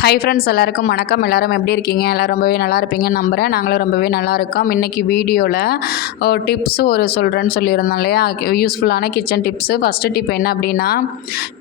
Hi friends, எல்லாருக்கும் வணக்கம். எல்லோரும் எப்படி இருக்கீங்க? எல்லோரும் ரொம்பவே நல்லா இருப்பீங்கன்னு நம்புகிறேன். நாங்களும் ரொம்பவே நல்லா இருக்கோம். இன்றைக்கி வீடியோவில் டிப்ஸு சொல்கிறேன்னு சொல்லியிருந்தோம் இல்லையா, யூஸ்ஃபுல்லான கிச்சன் டிப்ஸு. ஃபஸ்ட்டு டிப் என்ன அப்படின்னா,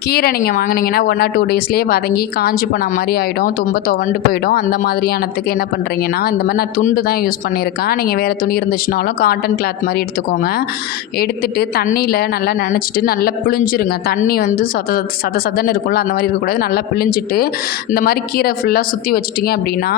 கீரை நீங்கள் வாங்கினீங்கன்னா 1 or 2 டேஸ்லேயே வதங்கி காஞ்சி போன மாதிரி ஆகிடும், ரொம்ப துவண்டு போயிடும். அந்த மாதிரியானதுக்கு என்ன பண்ணுறீங்கன்னா, இந்த மாதிரி நான் துண்டு தான் யூஸ் பண்ணியிருக்கேன். நீங்கள் வேறு துணி இருந்துச்சுனாலும் காட்டன் கிளாத் மாதிரி எடுத்துக்கோங்க. எடுத்துகிட்டு தண்ணியில் நல்லா நனைச்சிட்டு நல்லா பிழிஞ்சிருங்க. தண்ணி சதன்னு இருக்கும்ல, அந்த மாதிரி இருக்கக்கூடாது. நல்லா பிழிஞ்சிட்டு இந்த மாதிரி கீரை ஃபுல்லாக சுற்றி வச்சுட்டிங்க அப்படின்னா,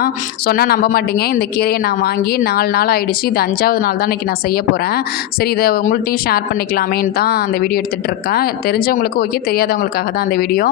சொன்னால் நம்ப மாட்டீங்க, இந்த கீரையை நான் வாங்கி 4 நாள் ஆகிடுச்சு. இது 5வது நாள் தான் இன்றைக்கி நான் செய்ய போகிறேன். சரி, இதை உங்கள்கிட்டையும் ஷேர் பண்ணிக்கலாமேன்னு தான் அந்த வீடியோ எடுத்துகிட்டு இருக்கேன். தெரிஞ்சவங்களுக்கு ஓகே, தெரியாதவங்களுக்காக தான் அந்த வீடியோ.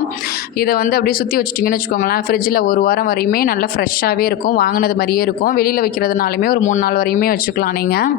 இதை அப்படியே சுற்றி வச்சுட்டிங்கன்னு வச்சுக்கோங்களேன், ஃப்ரிட்ஜில் 1 வாரம் வரையுமே நல்லா ஃப்ரெஷ்ஷாகவே இருக்கும், வாங்கினது மாதிரியே இருக்கும். வெளியில் வைக்கிறதுனாலுமே ஒரு 3 நாள் வரையுமே வச்சுக்கலாம். நீங்கள்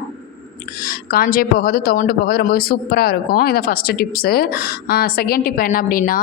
காஞ்சே போகாது, துவண்டு போகாது, ரொம்பவே சூப்பராக இருக்கும். இதான் ஃபஸ்ட்டு டிப்ஸு. செகண்ட் டிப் என்ன அப்படின்னா,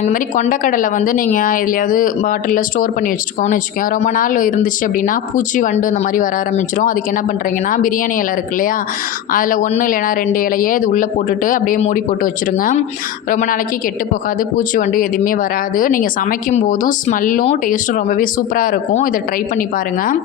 இந்த மாதிரி கொண்டக்கடலை நீங்கள் எதுலையாவது பாட்டிலில் ஸ்டோர் பண்ணி வச்சுருக்கோன்னு வச்சுக்கோங்க. ரொம்ப நாள் இருந்துச்சு அப்படின்னா பூச்சி வண்டு இந்த மாதிரி வர ஆரம்பிச்சிடும். அதுக்கு என்ன பண்ணுறீங்கன்னா, பிரியாணி இலை இருக்கு இல்லையா, அதில் 1 இல்லைனா 2 இலையே இது உள்ளே போட்டுட்டு அப்படியே மூடி போட்டு வச்சுருங்க. ரொம்ப நாளைக்கு கெட்டு போகாது, பூச்சி வண்டு எதுவுமே வராது. நீங்கள் சமைக்கும் போதும் ஸ்மெல்லும் டேஸ்ட்டும் ரொம்பவே சூப்பராக இருக்கும். இதை ட்ரை பண்ணி பாருங்கள்.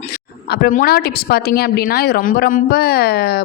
அப்புறம் 3வது டிப்ஸ் பார்த்தீங்க அப்படின்னா, இது ரொம்ப ரொம்ப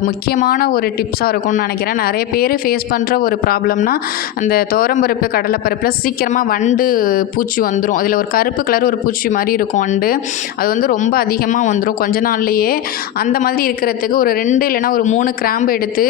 முக்கியமான ஒரு டிப்ஸாக இருக்கும்னு நினைக்கிறேன். நிறைய பேர் ஃபேஸ் பண்ணுற ஒரு ப்ராப்ளம்னா, அந்த துவரம்பருப்பு கடலைப்பருப்பில் சீக்கிரமாக வண்டு பூச்சி வந்துடும். அதில் ஒரு கருப்பு கலர் ஒரு பூச்சி மாதிரி இருக்கும் வண்டு. அது ரொம்ப அதிகமாக வந்துடும் கொஞ்ச நாள்லேயே. அந்த மாதிரி இருக்கிறதுக்கு ஒரு 2 இல்லைனா ஒரு 3 கிராம்பு எடுத்து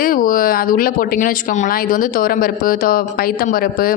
அது உள்ளே போட்டிங்கன்னு வச்சுக்கோங்களேன். இது துவரம்பருப்பு, பைத்தம்பருப்பு,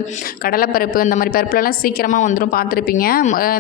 கடலைப்பருப்பு, இந்த மாதிரி பருப்புலலாம் சீக்கிரமாக வந்துடும், பார்த்துருப்பீங்க.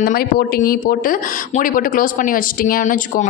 இந்த மாதிரி போட்டு மூடி போட்டு க்ளோஸ் பண்ணி வச்சிட்டிங்கன்னு வச்சுக்கோங்களேன்,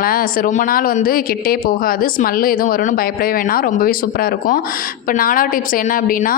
ரொம்ப நாள் கெட்டே போகாது, ஸ்மெல்லு எதுவும் வரும்னு பயப்படவே வேணாம், ரொம்பவே சூப்பராக இருக்கும். இப்போ 4வது டிப்ஸ் என்ன அப்படின்னா,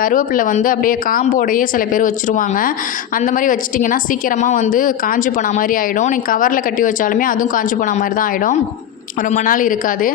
கருவேப்பிலை அப்படியே காம்போடையே சில பேர் வச்சுருவாங்க. அந்த மாதிரி வச்சிட்டிங்கன்னா சீக்கிரமாக காஞ்சி போன மாதிரி ஆகிடும். நீங்கள் கவரில் கட்டி வச்சாலுமே அதுவும் காஞ்சி போன மாதிரி தான் ஆகிடும், ரொம்ப நாள் இருக்காது.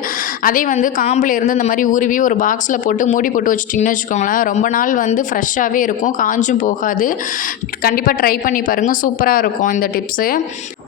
அதே காம்பில் இருந்து இந்த மாதிரி உருவி ஒரு பாக்ஸில் போட்டு மூடி போட்டு வச்சிட்டிங்கன்னு வச்சுக்கோங்களேன், ரொம்ப நாள் ஃப்ரெஷ்ஷாகவே இருக்கும், காஞ்சும் போகாது. கண்டிப்பாக ட்ரை பண்ணி பாருங்கள், சூப்பராக இருக்கும் இந்த டிப்ஸு.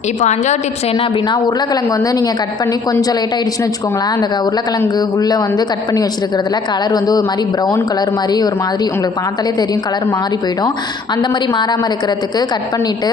இப்போ 5வது டிப்ஸ் என்ன அப்படின்னா, உருளைக்கிழங்கு நீங்கள் கட் பண்ணி கொஞ்சம் லேட் ஆகிடுச்சுன்னு வச்சுக்கோங்களேன், அந்த உருளைக்கிழங்கு உள்ளே கட் பண்ணி வச்சுருக்கிறதுல கலர் ஒரு மாதிரி ப்ரௌன் கலர் மாதிரி ஒரு மாதிரி உங்களுக்கு பார்த்தாலே தெரியும், கலர் மாறி போயிடும். அந்த மாதிரி மாறாமல் இருக்கிறதுக்கு கட் பண்ணிவிட்டு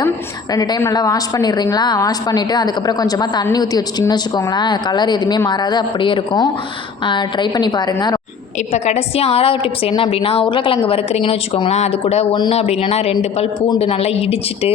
2 டைம் நல்லா வாஷ் பண்ணிடுறீங்களா, வாஷ் பண்ணிவிட்டு அதுக்கப்புறம் கொஞ்சமாக தண்ணி ஊற்றி வச்சிட்டிங்கன்னு வச்சுக்கோங்களேன், கலர் எதுவுமே மாறாது, அப்படியே இருக்கும். ட்ரை பண்ணி பாருங்கள். இப்போ கடைசியாக 6வது டிப்ஸ் என்ன அப்படின்னா, உருளைக்கிழங்கு வறுக்கிறீங்கன்னு வச்சுக்கோங்களேன், அது கூட 1 அப்படி இல்லைனா 2 பல் பூண்டு நல்லா இடிச்சிட்டு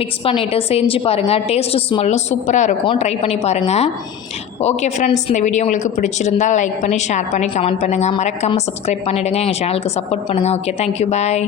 மிக்ஸ் பண்ணிவிட்டு செஞ்சு பாருங்கள். டேஸ்ட்டு ஸ்மெல்லும் சூப்பராக இருக்கும், ட்ரை பண்ணி பாருங்கள். ஓகே ஃப்ரெண்ட்ஸ், இந்த வீடியோ உங்களுக்கு பிடிச்சிருந்தால் லைக் பண்ணி, ஷேர் பண்ணி, கமெண்ட் பண்ணுங்கள். மறக்காமல் சப்ஸ்கிரைப் பண்ணிவிடுங்க, எங்கள் சேனலுக்கு சப்போர்ட் பண்ணுங்கள். ஓகே, தேங்க்யூ, பாய்.